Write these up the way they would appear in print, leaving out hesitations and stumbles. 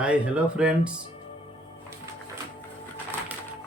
Hi hello friends,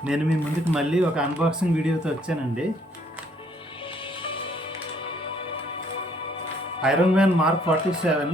నేను మీ ముందుకు మళ్ళీ ఒక అన్బాక్సింగ్ వీడియోతో వచ్చానండి. ఐరన్ మ్యాన్ మార్క్ 47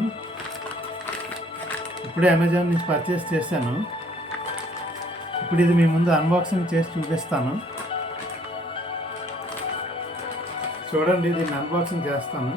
ఇప్పుడే అమెజాన్ నుంచి పర్చేస్ చేశాను. ఇప్పుడు ఇది మీ ముందు అన్బాక్సింగ్ చేసి చూపిస్తాను. చూడండి, దీన్ని అన్బాక్సింగ్ చేస్తాను.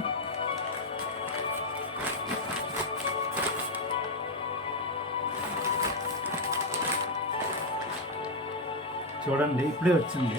చూడండి, ఇప్పుడే వచ్చింది.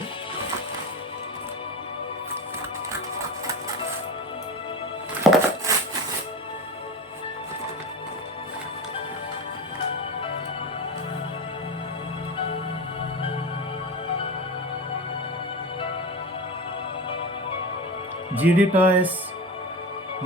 జీడీ toys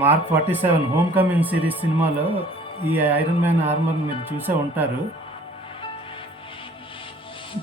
mark 47 home coming series సినిమాలో ఈ ఐరన్ మ్యాన్ ఆర్మర్ మీరు చూసే ఉంటారు.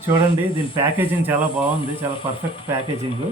చూడండి, దీని ప్యాకేజింగ్ చాలా బాగుంది, చాలా పర్ఫెక్ట్ ప్యాకేజింగ్.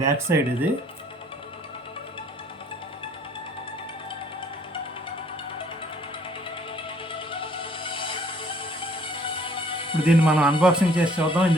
బ్యాక్ సైడ్ ఇది. ఇప్పుడు దీన్ని మనం అన్బాక్సింగ్ చేసి చూద్దాం.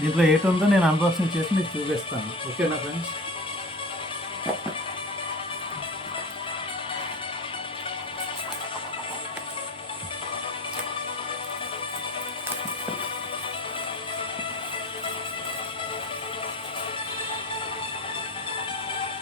దీంట్లో ఏటుందో నేను అన్బాక్సింగ్ చేసి మీకు చూపిస్తాను. ఓకేనా ఫ్రెండ్స్?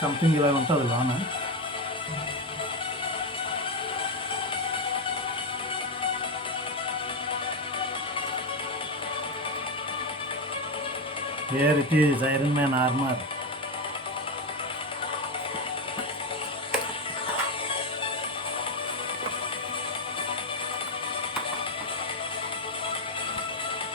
సంథింగ్ ఇలా ఉంటుంది లోన. Here it is, Iron Man armor.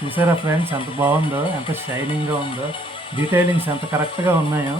చూసారా ఫ్రెండ్స్, ఎంత బాగుందో, ఎంత షైనింగ్గా ఉందో, డీటెయిలింగ్స్ ఎంత కరెక్ట్గా ఉన్నాయో.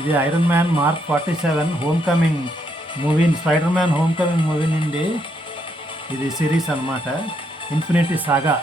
ఇది iron man mark 47 home coming movie, spider man home coming movie నుండి ఇది సిరీస్ అన్నమాట, ఇన్ఫినిటీ సాగా.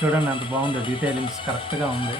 చూడండి ఎంత బాగుందో, డీటెయిలింగ్స్ కరెక్ట్గా ఉంది.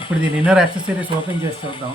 ఇప్పుడు దీని ఇన్నర్ యాక్సెసరీస్ ఓపెన్ చేసి చూద్దాం.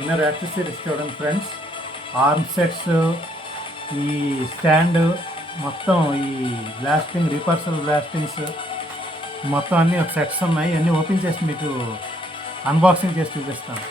ఇన్నర్ యాక్సెసరీస్ చూడండి ఫ్రెండ్స్, ఆర్మ్ సెట్స్, ఈ స్టాండ్, మొత్తం ఈ బ్లాస్టింగ్, రిపర్సల్ బ్లాస్టింగ్స్ మొత్తం అన్నీ ఒక సెట్స్ ఉన్నాయి. అన్నీ ఓపెన్ చేసి మీకు అన్బాక్సింగ్ చేసి చూపిస్తాను.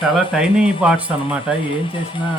చాలా టైనీ పార్ట్స్ అన్నమాట, ఏం చేసినా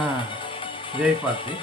ఇదే అయిపోద్ది.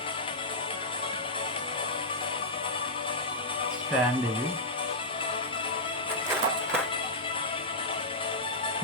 స్టాండ్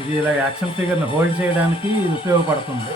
ఇది ఇలా యాక్షన్ ఫిగర్ని హోల్డ్ చేయడానికి ఇది ఉపయోగపడుతుంది.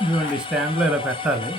ఇదిగోండి, స్టాండ్లో ఇలా పెట్టాలి.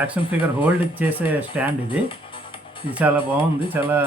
యాక్షన్ ఫిగర్ హోల్డ్ చేసే స్టాండ్ ఇది చాలా బాగుంది. చాలా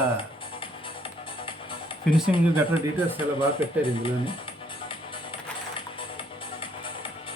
ఫినిషింగ్ గట్రా డీటెయిల్స్ చాలా బాగా పెట్టారు ఇందులోని.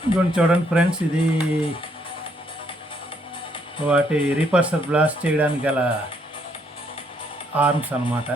ఇంకొంచెం చూడండి ఫ్రెండ్స్, ఇది వాటి రిపర్సర్ బ్లాస్ట్ చేయడానికి గల ఆర్మ్స్ అన్నమాట.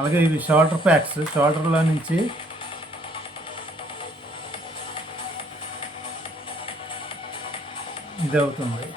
అలాగే ఇవి షోల్డర్ ప్యాక్స్, షోల్డర్లో నుంచి ఇది అవుతుంది.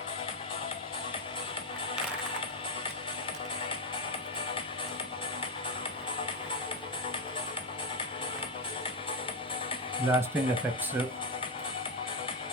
బ్లాస్టింగ్ ఎఫెక్ట్స్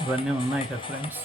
ఇవన్నీ ఉన్నాయి కదా ఫ్రెండ్స్.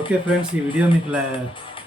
ఓకే ఫ్రెండ్స్, ఈ వీడియో మీకు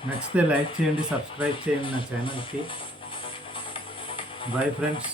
నచ్చితే లైక్ చేయండి, సబ్స్క్రైబ్ చేయండి నా ఛానల్కి. Bye friends.